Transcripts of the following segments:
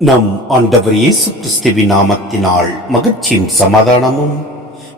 நம் ஆண்டவர் இயேசு கிறிஸ்துவின் நாமத்தினால் மகிழ்ச்சியும் சமாதானமும்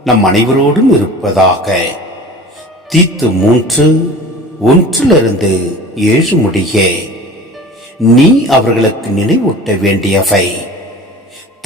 நம் அனைவரோடும் இருப்பதாக. தீத்து 3:1-7 முடிய. நீ அவர்களுக்கு நினைவூட்ட வேண்டியவை.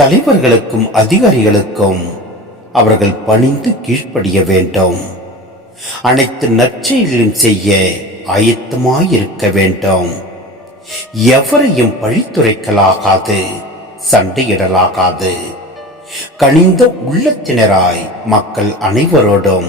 தலைவர்களுக்கும் அதிகாரிகளுக்கும் அவர்கள் பணிந்து கீழ்ப்படிய வேண்டும். அனைத்து நற்செயல்களையும் செய்ய ஆயத்தமாயிருக்க வேண்டும். எவரையும் பழித்துரைக்கலாகாது, சண்டையிடலாகாது. கனிந்த உள்ளத்தினராய் மக்கள் அனைவரோடும்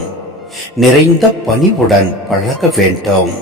நிறைந்த பணிவுடன் பழக வேண்டும்.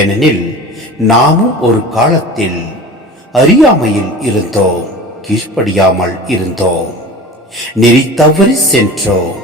ஏனெனில் நாமும் ஒரு காலத்தில் அறியாமையில் இருந்தோம், கீழ்ப்படியாமல் இருந்தோம், நெறி தவறி சென்றோம்.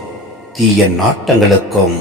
தீய நாட்டங்களுக்கும்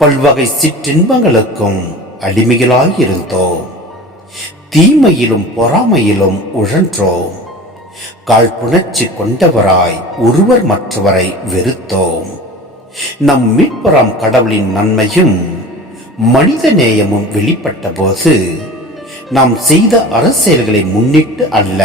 பல்வகை சிற்றின்பங்களுக்கும் அடிமைகளாயிருந்தோம். தீமையிலும் பொறாமையிலும் உழன்றோம். காழ்ப்புணர்ச்சி கொண்டவராய் ஒருவர் மற்றவரை வெறுத்தோம். நம் மீட்பராம் கடவுளின் நன்மையும் மனித நேயமும் வெளிப்பட்ட போது நாம் செய்த அரசியல்களை முன்னிட்டு அல்ல,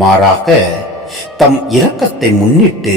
மாறாக தம் இரக்கத்தை முன்னிட்டு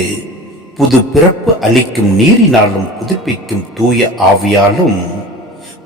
புது பிறப்பு அளிக்கும் நீரினாலும் புதுப்பிக்கும் தூய ஆவியாலும்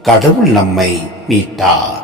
கடவுள் நம்மை மீட்டார்.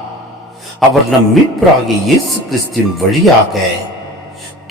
அவர் நம் மீட்பராகிய இயேசு கிறிஸ்துவின் வழியாக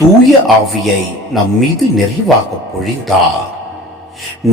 தூய ஆவியை நம் மீது நிறைவாக பொழிந்தார்.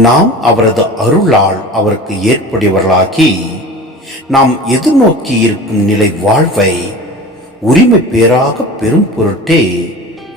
நாம் அவரது அருளால் அவருக்கு ஏற்புடையவர்களாகி நாம் எதிர்நோக்கி இருக்கும் நிலை வாழ்வை உரிமை பேராக பெரும் பொருட்டே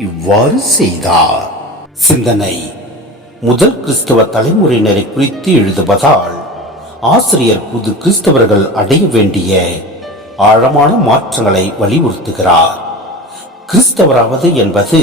இவ்வாறு செய்தார். சிந்தனை: முதல் கிறிஸ்தவ தலைமுறையினரை குறித்து எழுதுவதால் ஆசிரியர் புது கிறிஸ்தவர்கள் அடைய வேண்டிய ஆழமான மாற்றங்களை வலியுறுத்துகிறார். கிறிஸ்தவராவது என்பது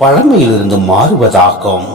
பழமையிலிருந்து மாறுவதாகும்.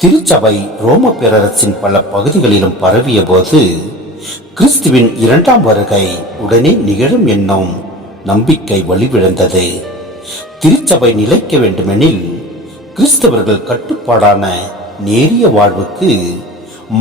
திருச்சபை ரோம பேரரசின் பல பகுதிகளிலும் பரவிய போது கிறிஸ்துவின் 2ஆம் வருகை உடனே நிகழும் என்னும் நம்பிக்கை வலிவிழந்தது. திருச்சபை நிலைக்க வேண்டுமெனில் கிறிஸ்தவர்கள் கட்டுப்பாடான நேரிய வாழ்வுக்கு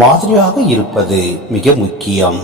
மாதிரியாக இருப்பது மிக முக்கியம்.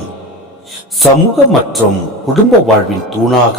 சமூக மற்றும் குடும்ப வாழ்வின் தூணாக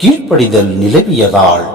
கீழ்ப்படிதல் நிலவியதால்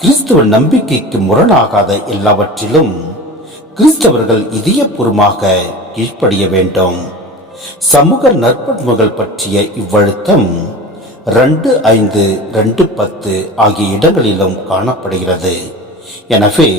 கிறிஸ்துவ நம்பிக்கைக்கு முரணாகாத எல்லாவற்றிலும் கிறிஸ்தவர்கள் இதயபூர்வமாக கீழ்ப்படிய வேண்டும். சமூக நற்பண்புகள் பற்றிய இவ்வழுத்தம் 2:5-2:10 ஆகிய இடங்களிலும் காணப்படுகிறது. எனவே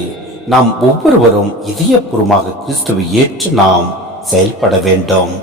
நாம் ஒவ்வொருவரும் இதயபூர்வமாக கிறிஸ்துவை ஏற்று நாம் செயல்பட வேண்டும்.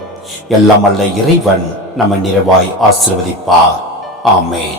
எல்லாம் அல்ல இறைவன் நம்மை நிறைவாய் ஆசீர்வதிப்பார். ஆமென்.